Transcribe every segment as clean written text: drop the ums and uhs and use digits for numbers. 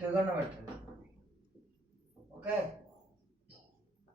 trigonometry. Okay.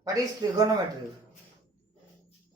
What is trigonometry?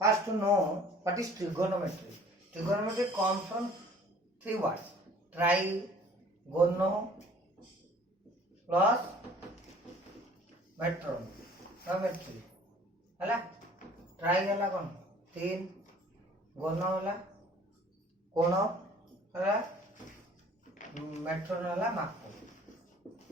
First to know what is trigonometry. Trigonometry comes from three words: trigono plus metron. Geometry. हला try हला कौन तीन गोनो हला कोण हला मेट्रोन हला माप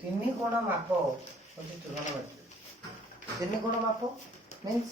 तीन कोण माप होची ट्रिगोनोमेट्री तीन कोण माप means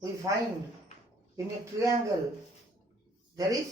we find in a triangle there is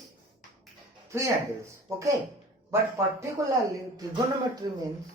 three angles, okay, but particularly trigonometry means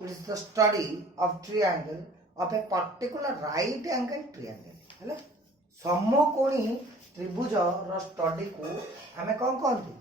it is the study of triangle of a particular right angle triangle है समकोणी त्रिभुज रो स्टडी को हमें कौन कहते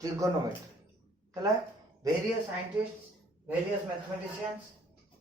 ट्रिगोनोमेट्री है various scientists various mathematicians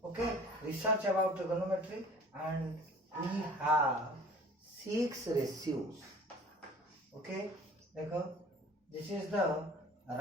okay research about trigonometry and we have 6 ratios okay देखो this is the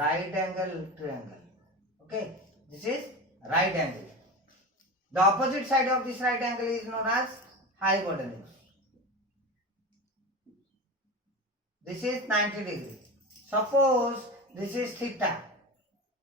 right angle triangle okay this is right angle. The opposite side of this right angle is known as hypotenuse. This is 90 degree. Suppose this is theta.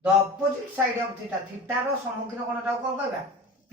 The opposite side of theta. Theta रो सम्मुखीन कोणटा को कहबा P.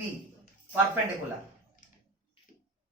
Perpendicular.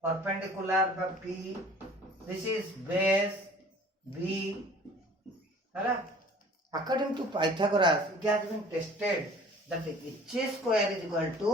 Perpendicular by P. This is base B. हैला according to Pythagoras it has been tested that h square is equal to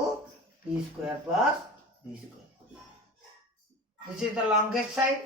p square plus b square. This is the longest side.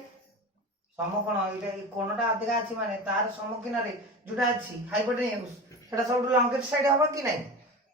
समकोण एटा कोणटा अधिक अछि माने तार सम्मुखीन रे जुटा अछि hypotenuse एटा सब लॉन्गेस्ट साइड होबा कि नहीं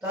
तो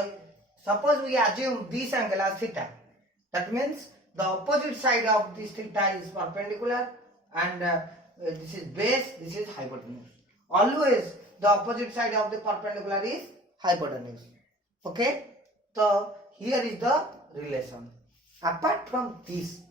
suppose we assume this angle as theta that means the opposite side of this theta is perpendicular and this is base this is hypotenuse. Always the opposite side of the perpendicular is hypotenuse. Okay, so here is the relation. Apart from this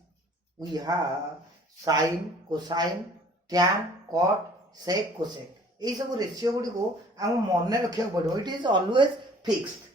we have sin, cosine, tan, cot, sec, cosec. ये सब ratio गुडी को हम मन रखिया पड़ो. It is always fixed.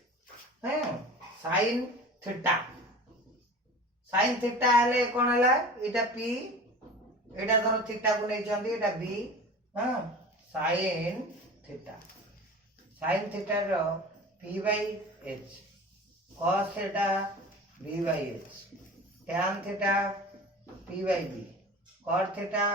sin theta हेले कोन हला एटा p एटा धर थीटा को नै चंदी एटा b sin theta row p by h cos theta b by h tan theta p by b cot theta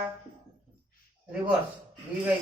reverse b by p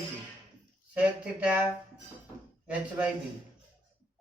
sec theta h by b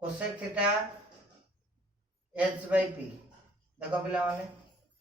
cosec theta h by p देखो पिला माने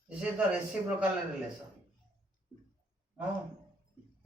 this is the reciprocal relation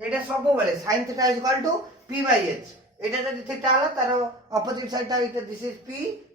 एटा सब बेले sin theta is equal to p by h एटा जदी theta हला तार opposite side ता इटा this is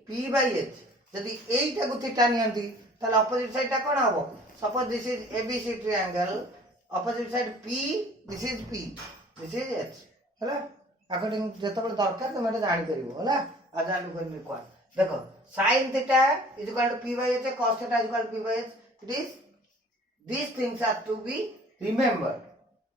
p by h जदी एटा को थीटा नियंती ताले ऑपोजिट साइड ता कोन हबो suppose this is abc triangle opposite side p this is h हला अकॉर्डिंग जतबे दरकार त मते जानि करिवो हला आ जानि कोन रिक्वायर देखो sin theta is equal to p by h cos theta is equal to p by h it is these things are to be remembered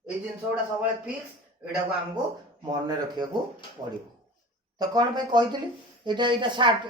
ए जिनसोडा सबले फिक्स एटा को हमको मन रखिया को पड़िबो तो कोन पे कहितली एटा शर्ट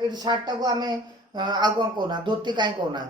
टा को हमें आ कोन कोना धोती काई कोना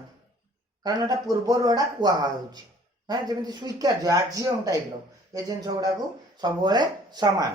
कारण एटा पूर्व रोडा कुआ होछि हां जेमिति स्वीकार एक्सियम टाइप रो ए जिनसोडा को सबले समान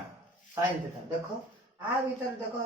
sin theta देखो आ भीतर देखो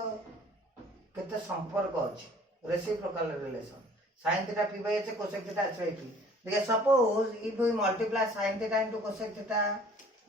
केते संपर्क अछि reciprocal relation sin theta p by h cosec theta h by p देखिए suppose if we multiply sin theta into cosec theta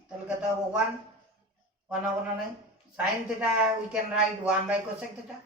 तब कहता है 1 होना नहीं sin theta we can write 1 by cosec theta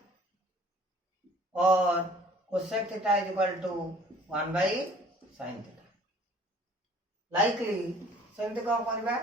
और cosec theta is equal to 1 by sin theta likely सेमते कौन करबा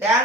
tan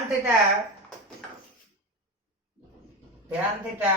theta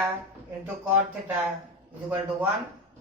into cot theta is equal to 1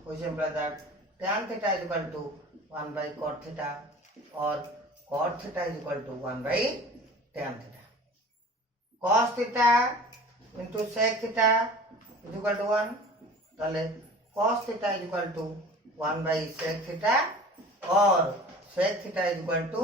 which implies that tan theta is equal to 1 by cot theta or cot theta is equal to 1 by tan theta. Cos theta into sec theta is equal to 1. ताले cos theta is equal to 1 by sec theta or sec theta is equal to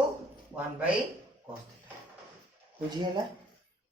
1 by cos theta. बुझिएला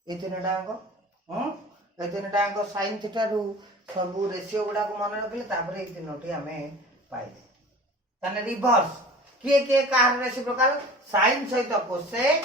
ये तीनटा अंग ए तीनटाक sine theta रु सब ratio गुड़ा को मन रखिले तापर ए तीनोटी आमे पाइले ताने रिवर्स किए कार रेसिप्रोकाल साइन सहित cosec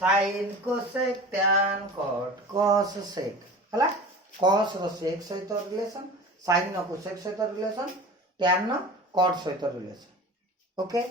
sine cosec tan cot cos sec हला cos रो sec सहित रिलेशन साइन नो कोसेक सहित रिलेशन tan नो cot सहित रिलेशन ओके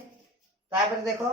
तापर देखो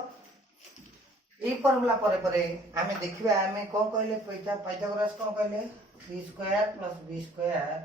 ए फॉर्मूला परे आमे देखिबा आमे कोन कहले पाइथागोरस कोन कहले b square plus b square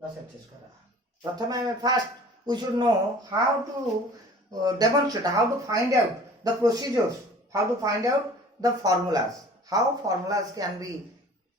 plus h square प्रथम आमे first we should know how to demonstrate how to find out the procedures, how to find out the formulas, how formulas can be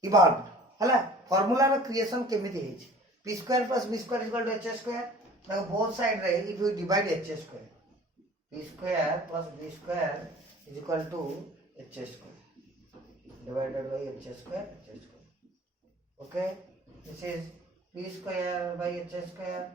evolved hala formula ro creation kemiti heichi p square plus b square is equal to h square like both side re if you divide h square p square plus b square is equal to h square divided by h square okay this is p square by h square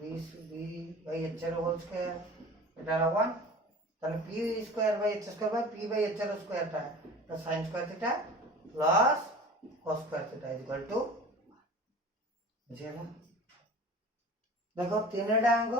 b by h whole square এটা 1 তাহলে p square by h square by p by h এর স্কয়ারটা তো sin square theta plus cos square theta equal to বুঝিলা দেখো তিনটা অঙ্ক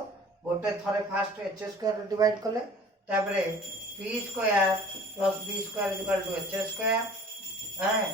গোটে থরে ফার্স্ট h স্কয়ার ডিভাইড করলে তারপরে p square plus b square equal to h square হ্যাঁ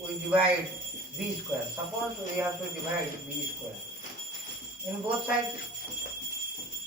we divide b square suppose we have to divide b square in both sides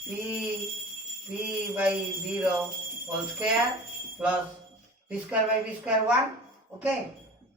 p by 0 whole square plus p square by b square 1 okay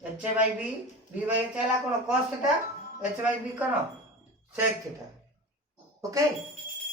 h by b by h la kono cos theta h by b kono sec theta okay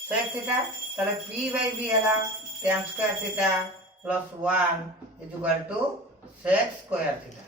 sec theta tale p by b hela tan square theta plus 1 is equal to sec square theta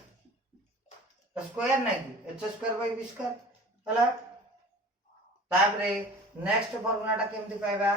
तो square नहीं h square by b square हला ताबरे next फार्मूलाटा केमति पाइबा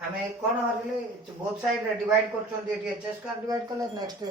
हमें कोन हरले बोथ साइड रे डिवाइड करछन एटी h स्क्वायर डिवाइड करले नेक्स्ट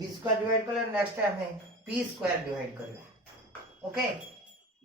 b स्क्वायर डिवाइड करले नेक्स्ट हमें p स्क्वायर डिवाइड करबा okay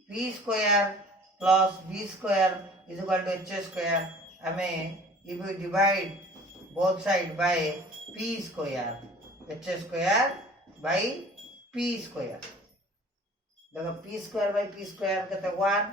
p square plus b square is equal to h square हमें if we divide both side by p square h square by p square देखो p square by p square कते 1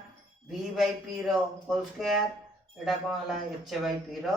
b by p रो whole square एटा कोन हला h by p रो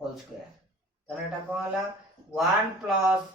whole square तने एटा कोन हला 1 प्लस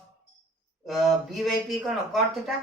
b बाय p कोन cot थीटा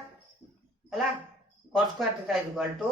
हला cot square theta is equal to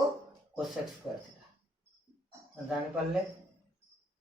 cosec square theta जानि पल्ले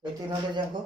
ए तीनोटे जाको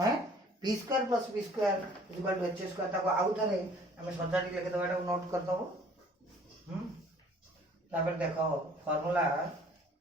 हैं p square plus b square is equal to h square ताको आउ थरे हमें सजाडी लेके दबाटा नोट कर दबो तापर देखो फार्मूला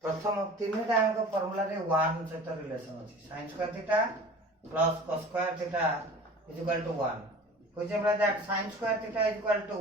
प्रथम तीनटा अंक फार्मूला रे 1 सहित रिलेशन अछि sin square theta plus cos square theta is equal to 1 which implies that sin square theta is equal to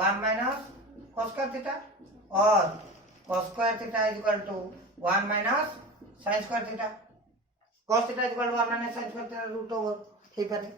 1 minus cos square theta और cos square theta is equal to 1 minus sin square theta cos theta is equal to 1 minus sin square theta root over हे पारे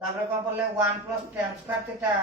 तापर को पड़ले 1 plus tan square theta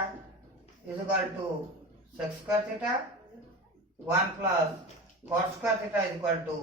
is equal to sec square theta 1 plus cot square theta is equal to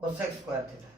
cosec square theta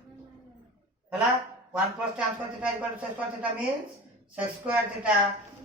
hela 1 plus tan square theta is equal to sec square theta means sec square theta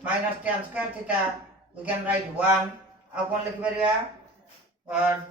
minus tan square theta we can write 1 अब कौन लिख परिया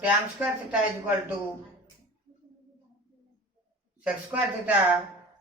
tan square theta is equal to sec square theta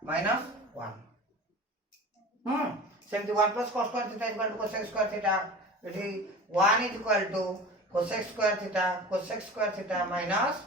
minus 1 सेमती 1 plus cos square theta is equal to cosec square theta इति 1 is equal to cosec square theta minus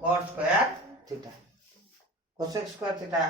cot square theta cosec square theta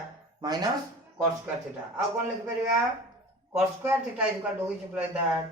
minus cot square theta अब कौन लिख परिया cot square theta is equal to which implies that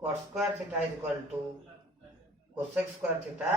cot square theta is equal to cosec square theta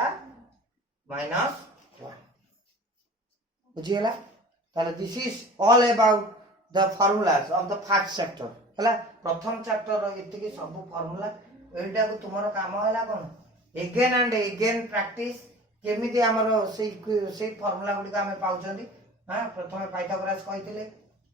minus 1 बुझियला ताले this is all about the formulas of the first chapter हला प्रथम chapter रो इतिकी सब formula एटा को तुमरो काम हला कोन again and again practice केमिति हमरो से फार्मूला गुडी का हम पाउचंदी हां प्रथमे पाइथागोरस कहितले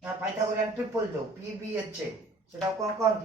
पाइथागोरियन ट्रिपल जो pbh सेटा कोन कोन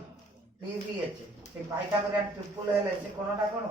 pbh से पाइथागोरियन ट्रिपल हेले से कोनटा कोन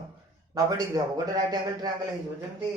90 डिग्री हो गोटे राइट एंगल ट्रायंगल हे जो जेमति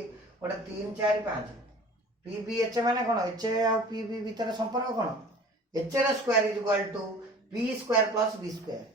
गोटे 3 4 5 pbh माने कोन h आ pb भीतर संपर्क कोन h रो square is equal to p square plus b square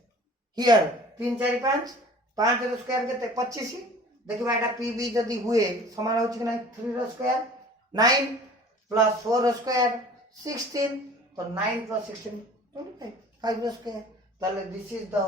here 3 4 5 5 रो स्क्वायर केते 25 देखिए एटा पी बी जदी हुए समान हो कि नहीं 3 रो स्क्वायर 9 प्लस 4 रो स्क्वायर 16 तो 9 प्लस 16 25 5 रो स्क्वायर ताले this is the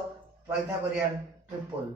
Pythagorean triple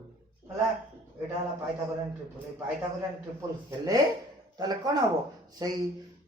हला एटा हला Pythagorean triple A Pythagorean triple हेले ताले कोन हबो सेही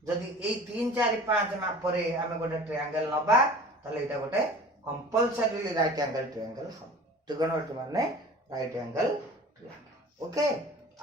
जदी ए 3 4 5 मा परे आमे गोटे ट्रायंगल नबा ताले एटा गोटे कंपल्सरीली राइट एंगल ट्रायंगल हम त्रिकोणमिति माने राइट एंगल ट्रायंगल ओके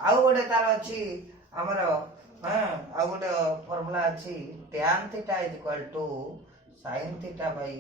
आउ गोटे तार अछि हमर हां आउ गोटे फार्मूला अछि tan theta sin theta by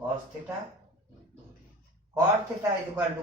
cos theta cot theta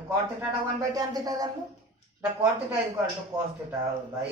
cot theta टा 1 by tan थीटा जानलो ता cot theta cos theta by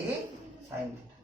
sin theta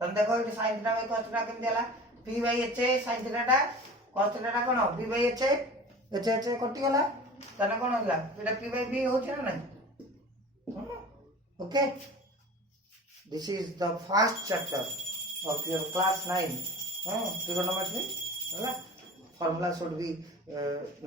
तब देखो ये sin theta by cos theta केम देला p by h sin theta टा cos theta टा कोन p by h h कटि गला तने कोन होला एटा p by b होछ ना नहीं okay this is the first chapter of your class 9 trigonometry formula should be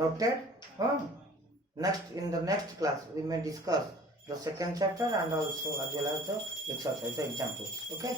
noted next in the next class we may discuss the second chapter and also as well as the exercise the examples okay